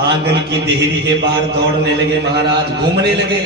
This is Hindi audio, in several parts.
आंगन की देहरी के बाहर दौड़ने लगे महाराज, घूमने लगे।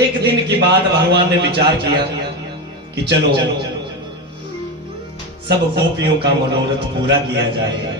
एक दिन की बात भगवान ने विचार किया कि चलो सब गोपियों का मनोरथ पूरा किया जाए,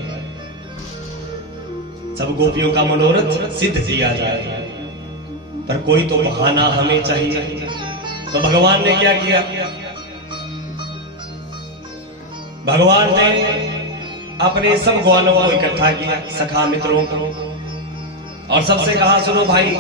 सब गोपियों का मनोरथ सिद्ध किया जाए, पर कोई तो बहाना हमें चाहिए। तो भगवान ने क्या किया, भगवान ने अपने सब ग्वालों को इकट्ठा किया, सखा मित्रों को, और सबसे कहा सुनो भाई,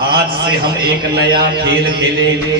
आज से हम एक नया खेल खेलेंगे।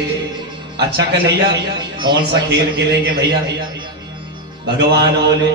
अच्छा कन्हैया, कौन सा खेल खेलेंगे भैया? भगवान बोले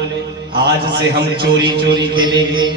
आज से हम चोरी चोरी खेलेंगे।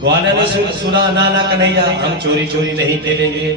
ग्वाला ने सुना, ना ना कन्हैया, हम चोरी चोरी नहीं खेलेंगे,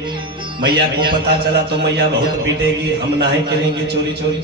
मैया को पता चला तो मैया बहुत पीटेगी, हम नहीं खेलेंगे चोरी चोरी।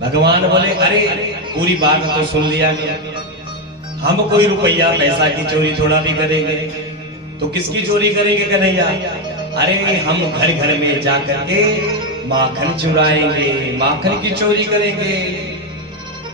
भगवान बोले अरे पूरी बात तो सुन लिया गया, हम कोई रुपया पैसा की चोरी थोड़ा भी करेंगे, तो किसकी चोरी करेंगे कन्हैया? अरे हम घर घर में जाकर के माखन चुराएंगे, माखन की चोरी करेंगे।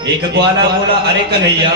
एक ग्वाला बोला अरे कन्हैया,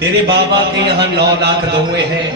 तेरे बाबा के यहाँ 9 लाख गौएं हैं,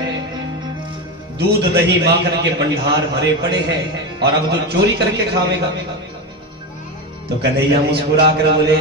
दूध दही माखन के भंडार भरे पड़े हैं, और अब तू चोरी करके खावेगा? तो कन्हैया मुस्कुरा कर बोले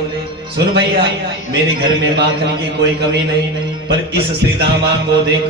सुन भैया, मेरे घर में माखन की कोई कमी नहीं, पर इस श्रीदामा को देख,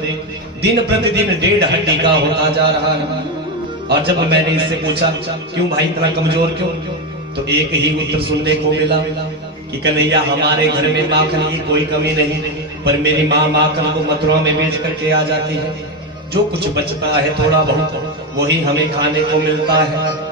दिन प्रतिदिन 1.5 हड्डी का होता जा रहा है। और जब मैंने इससे पूछा क्यों भाई इतना कमजोर क्यों, तो एक ही उत्तर सुनने को मिला कि कन्हैया हमारे घर में माखन की कोई कमी नहीं, पर मेरी माँ माखन को मथुरा में बेच करके आ जाती है, जो कुछ बचता है थोड़ा बहुत वही हमें खाने को मिलता है।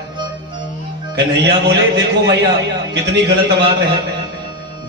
कन्हैया बोले देखो भैया कितनी गलत बात है,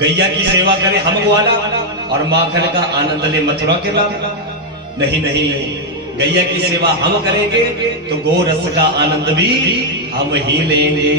गैया की सेवा करें हम ग्वाला और माखन का आनंद ले मथुरा के लाल? नहीं नहीं, गैया की सेवा हम करेंगे तो गोरस का आनंद भी हम ही लेंगे।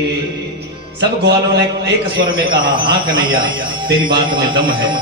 सब ग्वालों ने एक स्वर में कहा हाँ कन्हैया, तेरी बात में दम है,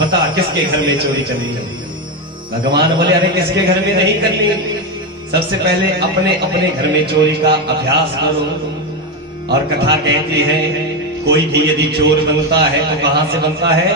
बता किसके घर में चोरी करनी है? भगवान बोले अरे किसके घर में नहीं करनी, सबसे पहले अपने अपने घर में चोरी का अभ्यास करो। और कथा कहती है कोई भी यदि चोर बनता है तो कहां से बनता है?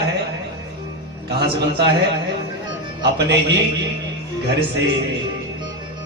कहां से बनता है? अपने ही घर से।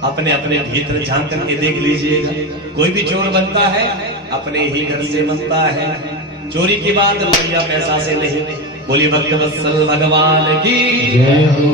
अपने अपने भीतर झांक करके देख लीजिएगा, कोई भी चोर बनता है अपने ही घर से बनता है। चोरी की बात रुपया पैसा से नहीं। बोलिए भक्तवत्सल भगवान की जय हो।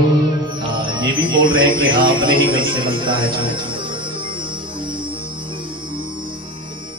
ये भी बोल रहे हैं कि हाँ अपने ही घर से बनता है चोर।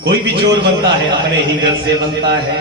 कोई भी चोर बनता है अपने ही घर से बनता है।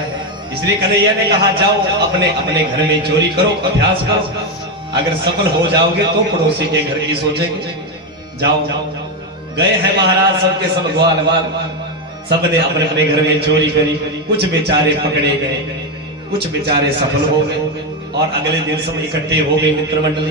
इसलिए कन्हैया ने कहा जाओ अपने अपने घर में चोरी करो, अभ्यास करो, अगर सफल हो जाओगे तो पड़ोसी के घर की सोचेंगे। जाओ। गए हैं महाराज सबके सब ग्वाल वाल, सबने अपने अपने घर में चोरी करी। कुछ बेचारे पकड़े गए, कुछ बेचारे सफल हो गए, और अगले दिन सब इकट्ठे हो गए मित्र मंडल।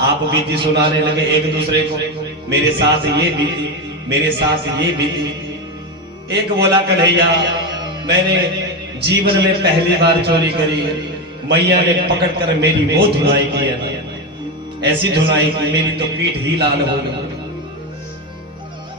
आप बीती सुनाने लगे एक दूसरे को, मेरे साथ ये बीती, मेरे साथ ये बीती। एक बोला कन्हैया मैंने जीवन में पहली बार चोरी करी, मैया ने पकड़कर मेरी वो धुनाई की, ऐसी धुनाई की मेरी तो पीठ ही लाल हो गई।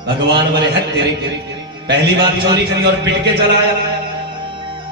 भगवान बोले हट तेरे, पहली बार चोरी करी और पिट के चलाया।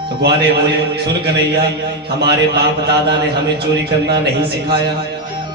तो ग्वाले बोले सुन कन्हैया, हमारे बाप दादा ने हमें चोरी करना नहीं सिखाया।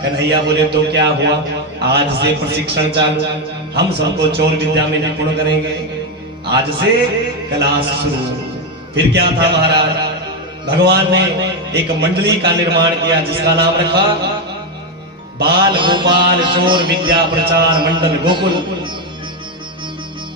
कन्हैया बोले तो क्या हुआ, आज से प्रशिक्षण चालू, हम सबको चोर विद्या में निपुण करेंगे, आज से क्लास शुरू। फिर क्या था महाराज, भगवान ने एक मंडली का निर्माण किया जिसका नाम रखा बाल गोपाल चोर विद्या प्रचार मंडल गोकुल।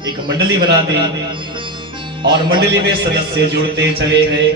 एक मंडली बना दी और मंडली में सदस्य जुड़ते चले गए,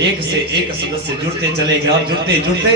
एक से एक सदस्य जुड़ते चले गए, और जुड़ते जुड़ते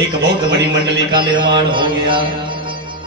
एक बहुत बड़ी मंडली का निर्माण हो गया।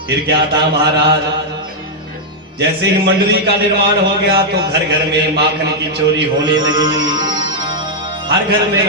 फिर क्या था महाराज, जैसे ही मंडली का निर्माण हो गया तो घर घर में माखन की चोरी होने लगी, हर घर में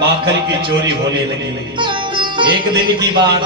माखन की चोरी होने लगी। एक दिन की बात,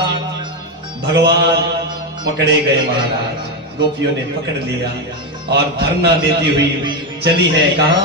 भगवान पकड़े गए महाराज, गोपियों ने पकड़ लिया और धरना देती हुई चली है कहाँ,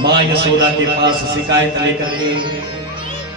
माँ यशोदा के पास शिकायत लेकर के।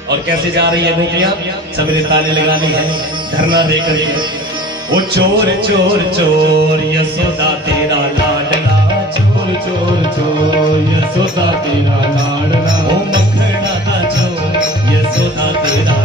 और कैसे जा रही है गोपियां, सबने ताली लगानी है, धरना देकर के। ओ चोर चोर चोर यशोदा तेरा लाडला, चोर चोर चोर यशोदा तेरा लाडला, ओ मखना का चोर यशोदा तेरा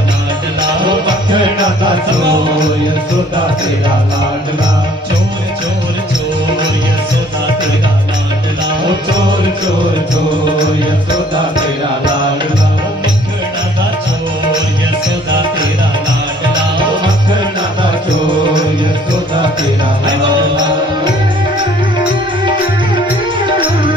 चोर यशोदा तेरा लाडला। चोर चोर चोर यशोदा तेरा लाडला। ओ चोर चोर चोर यशोदा तेरा लाडला। मखना दा चोर यशोदा तेरा लाडला। मखना दा चोर यशोदा तेरा लाडला।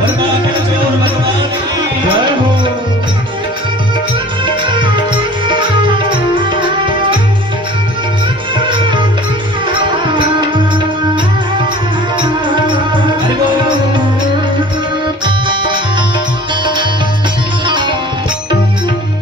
भगवान के चोर भगवान की जय हो।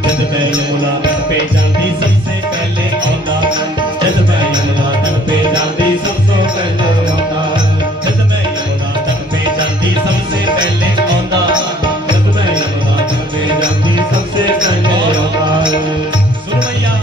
जद मैं यमुना तट पे जाती सबसे पहले आंदा। जद मैं यमुना तट पे जाती सबसे पहले आंदा। जद मैं यमुना तट पे जाती सबसे पहले आंदा। जब मैं यमुना तट पे जाती सबसे पहले आता। सुन भैया,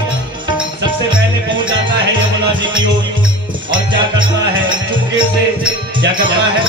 सबसे पहले पहुंच जाता है यमुना जी की ओर और क्या करता है? चुपके से क्या करता है?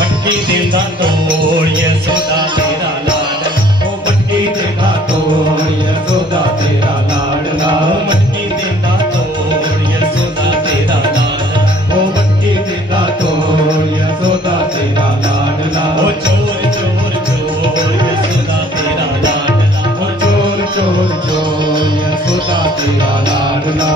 मटकी देगा तोड़ यशोदा तेरा लाडला। ओ मटकी देगा तोड़ यशोदा तेरा लाडला। मटकी देगा तोड़ यशोदा तेरा लाडला। ओ मटकी देगा तोड़ यशोदा तेरा लाडला। ओ चोर चोर चोर यशोदा तेरा लाडला। ओ चोर चोर चोर यशोदा तेरा लाडला।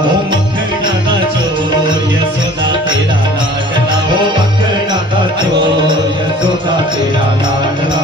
ओ मखना का चोर यशोदा तेरा लाडला। ओ मखना का चोर यशोदा तेरा लाडला।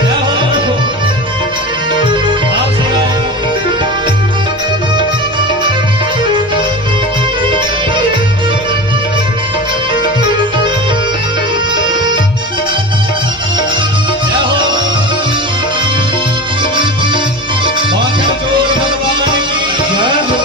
क्या हो? आप सुनाओ। क्या हो? मखना चोर भगवान की जय हो।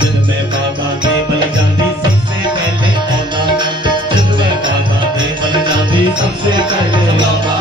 जद मैं बाबा दे बल जाती सबसे पहले आंदा। जद मैं बाबा दे बल जाती सबसे पहले आता।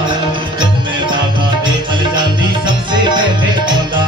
जद मैं बाबा दे बल जाती सबसे पहले आंदा।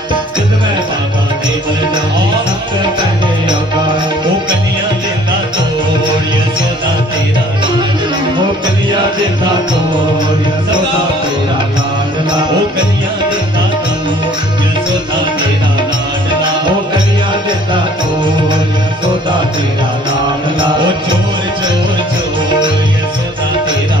जब मैं बाबा दे बल जाती सबसे पहले आता। ओ कन्या देता तोड़ यशोदा तेरा लाडला। ओ कलिया देता तोड़ यशोदा तेरा लाडला। ओ कन्या देता तोड़ यशोदा तेरा लाडला। ओ कलिया देता तोड़ यशोदा तेरा लाडला। ओ चोर चोर चोर यशोदा तेरा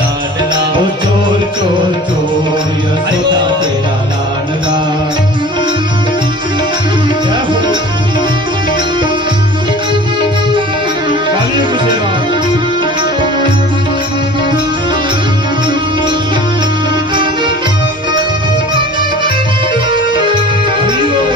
लाडला। ओ चोर चोर चोर यशोदा तेरा लाडला। जय हो। काली गुसेरा। हरि बोल।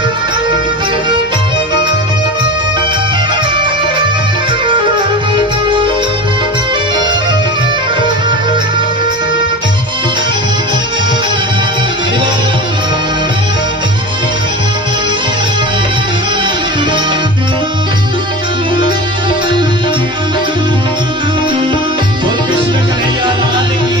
बोल कृष्ण कन्हैया लाल की।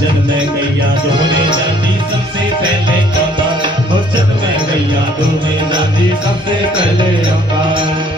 जब मैं गैया दोहरे जाती सबसे पहले आंदा। ओ जब मैं गैया दूने जाती सबसे पहले आता।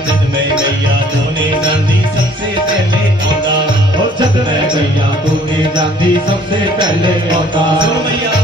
जब मैं गैया दोने जाती सबसे पहले आंदा। ओ जब मैं गैया दूने जाती सबसे पहले आता। सुनो भैया,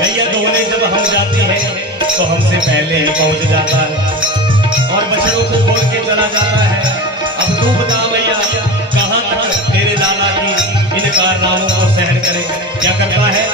गैया दोहने जब हम जाते हैं तो हमसे पहले ही पहुंच जाता है और बछड़ों को खोल के चला जाता है। अब तू बता भैया, कहाँ तक तेरे लाला की इन कारनामों को सहन करे? क्या करता है?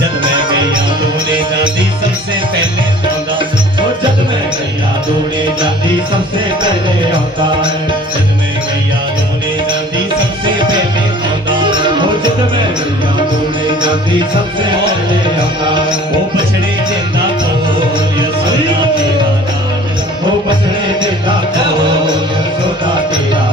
जब मैं गैया दोहने जाती सबसे पहले आंदा। ओ जब मैं गैया दूने जाती सबसे पहले आता है। जब मैं गैया दोहने जाती सबसे पहले आंदा। ओ जब मैं गैया दूने जाती सबसे पहले आता है। वो बछड़े देता तोड़ यशोदा तेरा लाडला। ओ बछड़े देता तोड़ यशोदा तेरा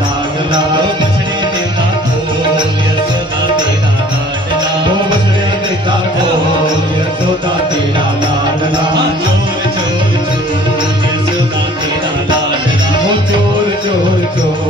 लाडला। वो बछड़े देता तोड़ यशोदा तेरा लाडला। ओ बछड़े देता तोड़ यशोदा तेरा लाडला। चोर चोर चोर यशोदा तेरा लाडला। ओ चोर चोर चोर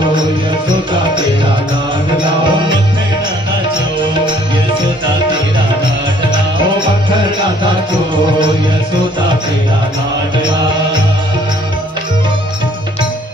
यशोदा तेरा लाडला।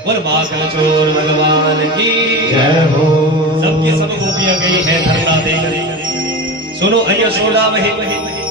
बोल माखन चोर भगवान की जय हो। सबकी सब गोपियां गई है धरना देकर। सुनो यशोदा वही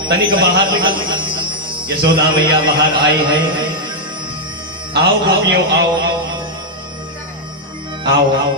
तनिक बाहर निकल। यशोदा मैया बाहर आई है। आओ गोपियों आओ आओ आओ।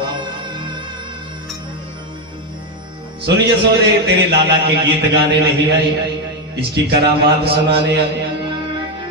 सुन यशोदे तेरे लाला के गीत गाने नहीं आई, इसकी करामात सुनाने आई।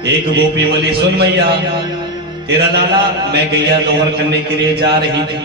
एक गोपी बोली सुन मैया तेरा लाला मैं गैया दोहर करने के लिए जा रही थी।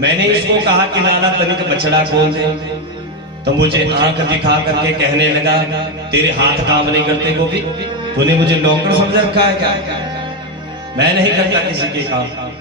मैंने इसको कहा कि लाला तनिक बछड़ा खोल दे, तो मुझे आंख दिखा करके कहने लगा तेरे हाथ काम नहीं करते गोपी, तूने मुझे नौकर समझ रखा है क्या? मैं नहीं करता किसी के काम।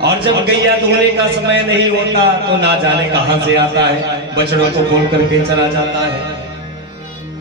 और जब गैया धोने का समय नहीं होता तो ना जाने कहां से आता है, बछड़ों को खोल करके चला जाता है।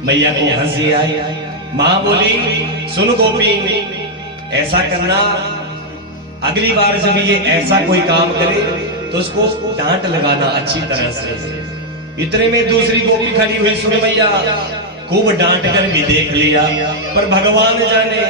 मैया को हंसी आई। मां बोली सुन गोपी ऐसा करना, अगली बार जब ये ऐसा कोई काम करे तो उसको डांट लगाना अच्छी तरह से। इतने में दूसरी गोपी खड़ी हुई। सुन मैया खूब डांट कर भी देख लिया, पर भगवान जाने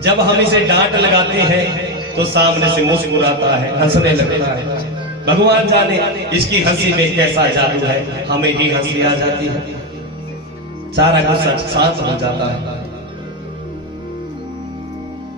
जब हम इसे डांट लगाते हैं तो सामने से मुस्कुराता है, हंसने लगता है। भगवान जाने इसकी हंसी में कैसा जादू है, हमें ही हंसी आ जाती है, सारा गुस्सा शांत हो जाता है।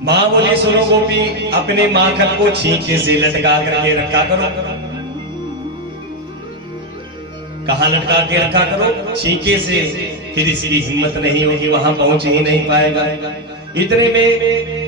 मां बोली सुनो गोपी अपने माखन को छींके से लटका करके रखा करो। कहां लटका के रखा करो? छींके से, फिर इसकी हिम्मत नहीं होगी, वहां पहुंच ही नहीं पाएगा। इतने में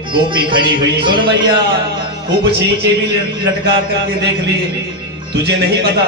गोपी खड़ी हुई। सुन मैया खूब छींके भी लटका करके देख लिए, तुझे नहीं पता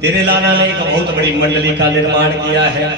तेरे लाला ने एक बहुत बड़ी मंडली का निर्माण किया है,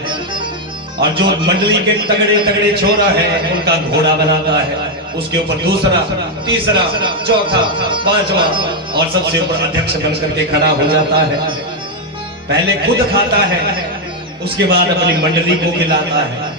और जो मंडली के तगड़े तगड़े छोरा है उनका घोड़ा बनाता है, उसके ऊपर दूसरा, तीसरा, चौथा, पांचवा और सबसे ऊपर अध्यक्ष बन करके खड़ा हो जाता है। पहले खुद खाता है, उसके बाद अपनी मंडली को खिलाता है,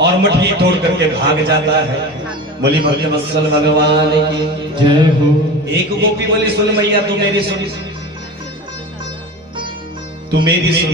और मठिए तोड़ करके भाग जाता है। बोली भक्तवत्सल भगवान की जय हो। एक गोपी बोली सुन मैया तू मेरी सुन, तू मेरी सुन।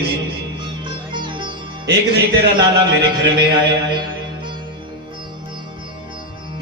एक दिन तेरा लाला मेरे घर में आया,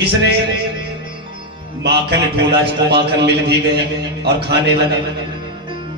इसने माखन ढूंढा, इसको माखन मिल भी गया और खाने लगा।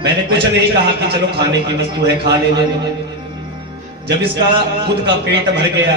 मैंने कुछ नहीं कहा कि चलो खाने की वस्तु है खा ले। जब इसका खुद का पेट भर गया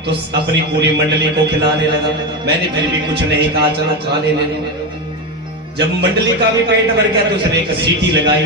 तो अपनी पूरी मंडली को खिलाने लगा। मैंने फिर भी कुछ नहीं कहा, चलो खा ले। जब मंडली का भी पेट भर गया तो उसने एक सीटी लगाई,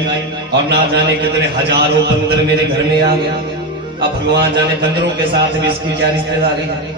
और ना जाने कितने हजारों बंदर मेरे घर में आ गया। अब भगवान जाने बंदरों के साथ भी इसकी क्या रिश्तेदारी है।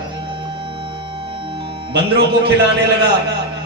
बंदरों को खिलाने लगा,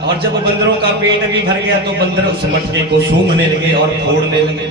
और जब बंदरों का पेट भी भर गया तो बंदर उस मटके को सूंघने लगे और फोड़ने लगे।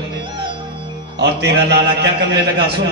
और तेरा लाला क्या करने लगा? सुन,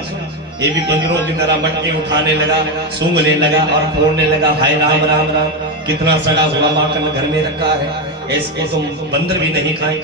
ये भी बंदरों की तरह मटके उठाने लगा, सूंघने लगा और फोड़ने लगा। हाय राम राम राम, कितना सड़ा हुआ माखन घर में रखा है, इसको तुम बंदर भी नहीं खाए।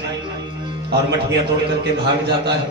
और मटकियां तोड़ करके भाग जाता है।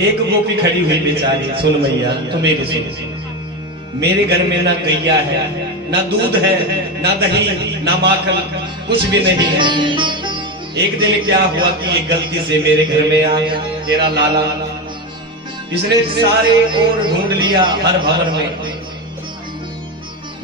एक गोपी खड़ी हुई बेचारी। सुन मैया तुम मेरी सुन, मेरे घर में ना गैया है, ना दूध है, ना दही, ना माखन, कुछ भी नहीं है। एक दिन क्या हुआ कि ये गलती से मेरे घर में आ गया तेरा लाला। इसने सारे ओर ढूंढ लिया हर भवन में।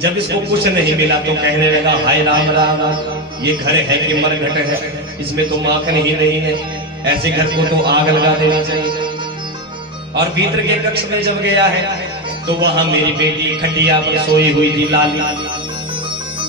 जब इसको कुछ नहीं मिला तो कहने लगा हाय राम राम, ये घर है कि मरघट है, इसमें तो माखन ही नहीं है, ऐसे घर को तो आग लगा देनी चाहिए। और भीतर के कक्ष में जब गया है तो वहां मेरी बेटी खटिया पर सोई हुई थी लाली।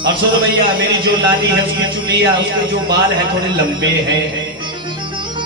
और सुनो भैया मेरी जो लाली है उसकी चुलिया, उसके जो बाल है थोड़े लंबे हैं।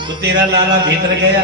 तो तेरा लाला भीतर गया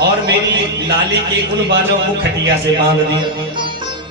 और मेरी लाली के उन बालों को खटिया से बांध दिया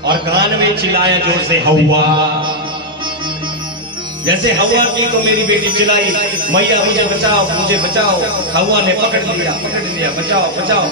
और कान में चिल्लाया जोर से हवा। जैसे हवा की तो मेरी बेटी चिल्लाई मैया मुझे बचाओ, मुझे बचाओ। हवा ने पकड़ लिया, बचाओ बचाओ।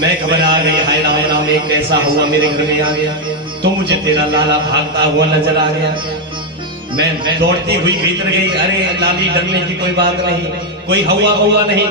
मैं घबरा गई, हाय राम राम, एक कैसा हुआ मेरे घर में आ गया। तो मुझे तेरा लाला भागता हुआ नजर आ गया। मैं दौड़ती हुई भीतर गई। अरे लाली डरने की कोई बात नहीं, कोई हवा हुआ नहीं,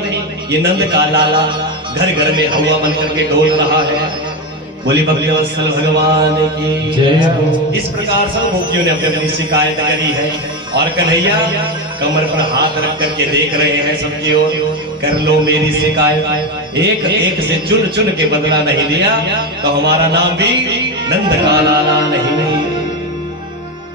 ये नंद का लाला घर घर में हवा बन करके डोल रहा है। बोली भक्तवत्सल भगवान की जय हो। इस प्रकार सब गोपियों ने अपनी शिकायत करी है। और कन्हैया कमर पर हाथ रख करके देख रहे हैं सबकी ओर। कर लो मेरी शिकायत, एक एक से चुन चुन के बदला नहीं लिया तो हमारा नाम भी नंद का लाला नहीं।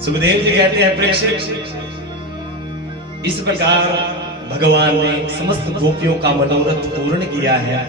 सुखदेव जी कहते हैं प्रेक्षक, इस प्रकार भगवान ने समस्त गोपियों का मनोरथ पूर्ण किया है।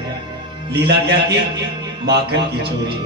लीला क्या की? माखन की चोरी।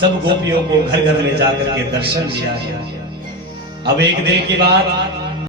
सब गोपियों को घर घर में जाकर के दर्शन दिया है। अब एक दिन की बात,